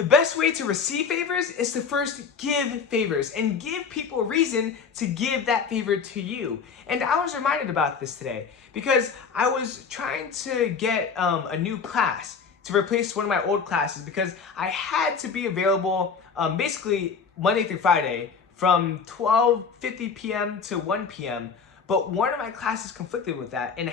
The best way to receive favors is to first give favors and give people a reason to give that favor to you. And I was reminded about this today because I was trying to get a new class to replace one of my old classes because I had to be available basically Monday through Friday from 12:50 p.m. to 1 p.m. But one of my classes conflicted with that, and it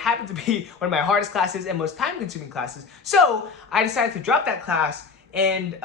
happened to be one of my hardest classes and most time-consuming classes. So I decided to drop that class and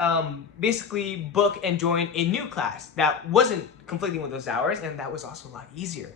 basically book and join a new class that wasn't conflicting with those hours, and that was also a lot easier.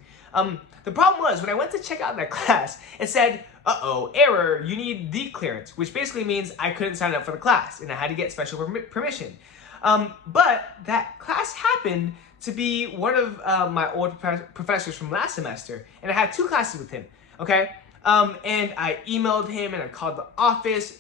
The problem was, when I went to check out that class, it said, uh-oh, error, you need the clearance, which basically means I couldn't sign up for the class, and I had to get special permission. But that class happened to be one of my old professors from last semester, and I had 2 classes with him, okay? And I emailed him and I called the office,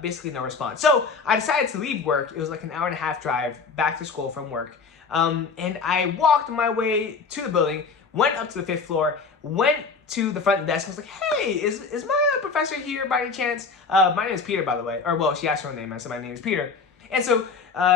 basically no response. So I decided to leave work. It was like an hour-and-a-half drive back to school from work. And I walked my way to the building, went up to the 5th floor, went to the front desk. I was like, hey, is my professor here by any chance? My name is Peter, by the way. Or, well, she asked for her name. I said, my name is Peter. And so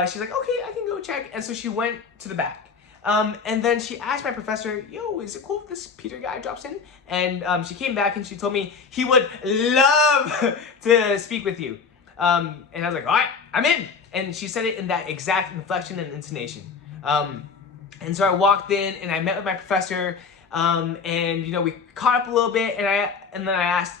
she's like, okay, I can go check. And so she went to the back. And then she asked my professor, yo, is it cool if this Peter guy drops in? And she came back and she told me he would love to speak with you. And I was like, all right, I'm in. And she said it in that exact inflection and intonation. And so I walked in and I met with my professor. And, you know, we caught up a little bit. And then I asked,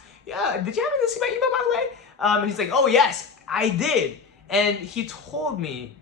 yeah, did you happen to see my email, by the way? And he's like, oh, yes, I did. And he told me,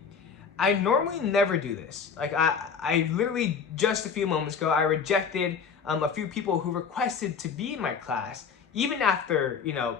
I normally never do this. Like, I literally just a few moments ago, I rejected a few people who requested to be in my class, even after, you know,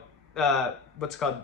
what's called,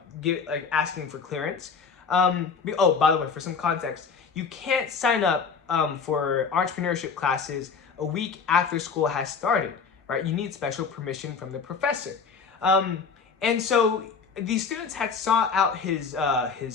asking for clearance. Oh, by the way, for some context, you can't sign up for entrepreneurship classes a week after school has started, right? You need special permission from the professor. And so these students had sought out his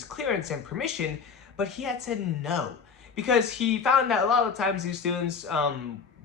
clearance and permission, but he had said no, because he found that a lot of the times these students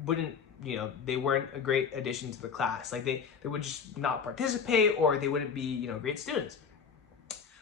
wouldn't, you know, they weren't a great addition to the class. Like they would just not participate, or they wouldn't be, you know, great students.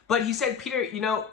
But he said, Peter, you know,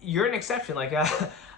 you're an exception. Like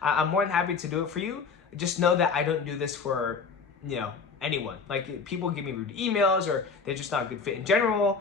I'm more than happy to do it for you. Just know that I don't do this for, you know, anyone. Like people give me rude emails, or they're just not a good fit in general,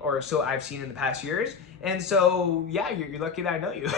or so I've seen in the past years. And so, yeah, you're lucky that I know you.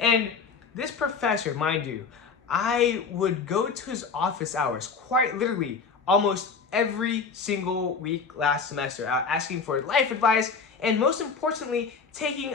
And this professor, mind you, I would go to his office hours quite literally almost every single week last semester, asking for life advice, and most importantly, taking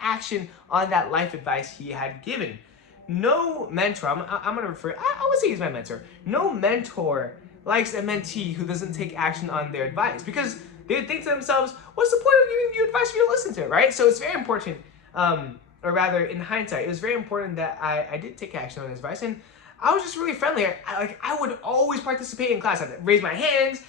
action on that life advice he had given. No mentor, I'm gonna refer, I would say he's my mentor. No mentor likes a mentee who doesn't take action on their advice, because they would think to themselves, what's the point of giving you advice if you don't listen to it, right? So it's very important, or rather, in hindsight, it was very important that I did take action on his advice, and I was just really friendly. I would always participate in class. I'd raise my hands,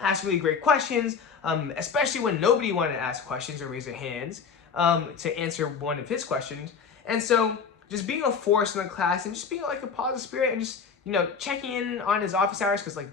ask really great questions, especially when nobody wanted to ask questions or raise their hands to answer one of his questions. And so just being a force in the class and just being like a positive spirit and just, you know, checking in on his office hours, because, like,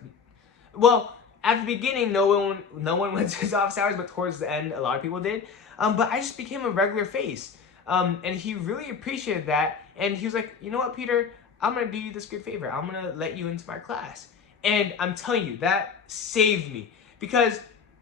well, at the beginning, no one went to his office hours, but towards the end, a lot of people did. But I just became a regular face. And he really appreciated that. And he was like, you know what, Peter, I'm going to do you this good favor. I'm going to let you into my class. And I'm telling you, that saved me. Because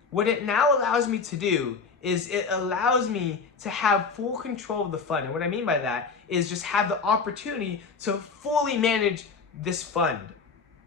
what it now allows me to do is it allows me to have full control of the fund. And what I mean by that is just have the opportunity to fully manage this fund.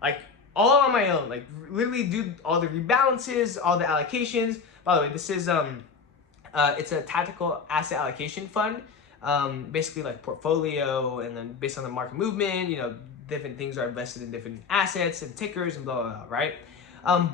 Like, all on my own, like literally do all the rebalances, all the allocations. By the way, this is it's a tactical asset allocation fund, basically like portfolio, and then based on the market movement, you know, different things are invested in different assets and tickers and blah, blah, blah, right?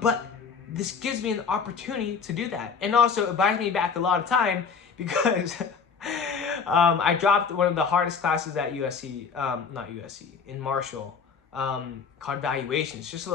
But this gives me an opportunity to do that. And also it buys me back a lot of time, because I dropped one of the hardest classes at USC, not USC, in Marshall, called valuation. It's just a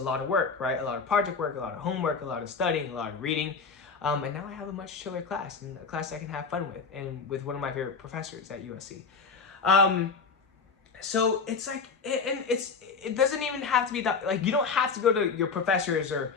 lot of work, right? A lot of project work, a lot of homework, a lot of studying, a lot of reading. And now I have a much chiller class, and a class I can have fun with, and with one of my favorite professors at USC. So it's like, it doesn't even have to be that, like, you don't have to go to your professors or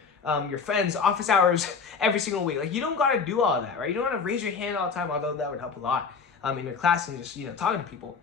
your friends' office hours every single week. Like, you don't gotta do all of that, right? You don't wanna raise your hand all the time, although that would help a lot. in your class and just talking to people.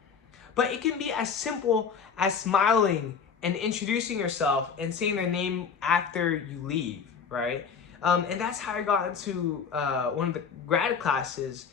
But it can be as simple as smiling and introducing yourself and saying their name after you leave, right? And that's how I got into one of the grad classes,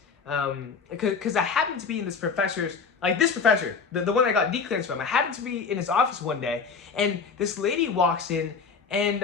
because I happened to be in this professor's, like this professor, the one I got declearance from. I happened to be in his office one day, and this lady walks in, and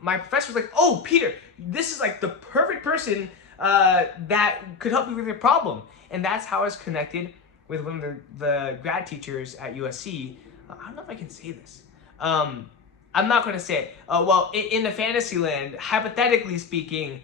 my professor was like, "Oh, Peter, this is like the perfect person that could help you with your problem." And that's how I was connected with one of the grad teachers at USC. I don't know if I can say this. I'm not going to say it. Well, in the fantasy land, hypothetically speaking,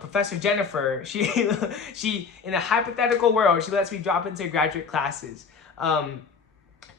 Professor Jennifer, she in a hypothetical world, she lets me drop into graduate classes, or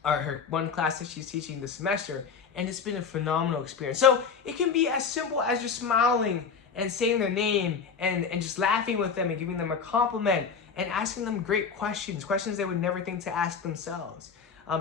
her one class that she's teaching this semester, and it's been a phenomenal experience. So it can be as simple as just smiling and saying their name and just laughing with them and giving them a compliment and asking them great questions they would never think to ask themselves,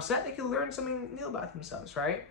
so that they can learn something new about themselves, right?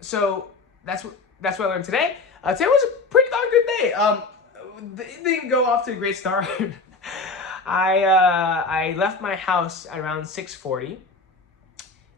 So that's what I learned today. Today was a pretty darn good day. It didn't go off to a great start. I left my house at around 6:40,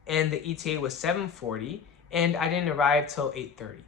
and the ETA was 7:40, and I didn't arrive till 8:30.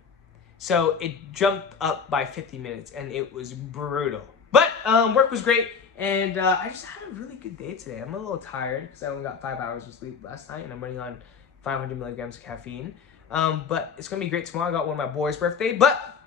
So it jumped up by 50 minutes, and it was brutal. But work was great, and I just had a really good day today. I'm a little tired because I only got 5 hours of sleep last night, and I'm running on 500 milligrams of caffeine. But it's going to be great tomorrow. I got one of my boys' birthday. But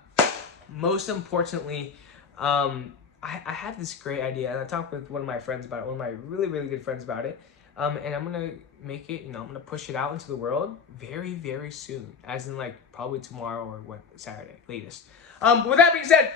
most importantly, I had this great idea, and I talked with one of my friends about it, one of my really, really good friends about it. And I'm going to make it, I'm going to push it out into the world very, very soon. As in, like, probably tomorrow or Saturday, latest. With that being said,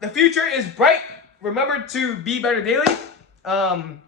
the future is bright. Remember to be better daily. And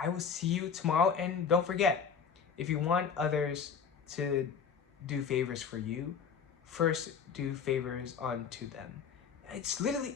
I will see you tomorrow. And don't forget, if you want others to do favors for you, first do favors unto them. It's literally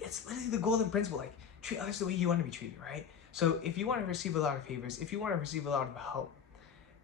the golden principle. Like, treat others the way you want to be treated, right? So if you want to receive a lot of favors, if you want to receive a lot of help,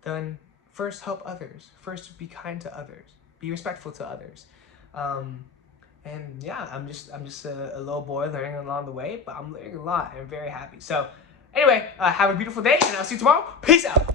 then first help others. First be kind to others. Be respectful to others. And yeah, I'm just a little boy learning along the way, but I'm learning a lot and I'm very happy. So anyway, have a beautiful day, and I'll see you tomorrow. Peace out.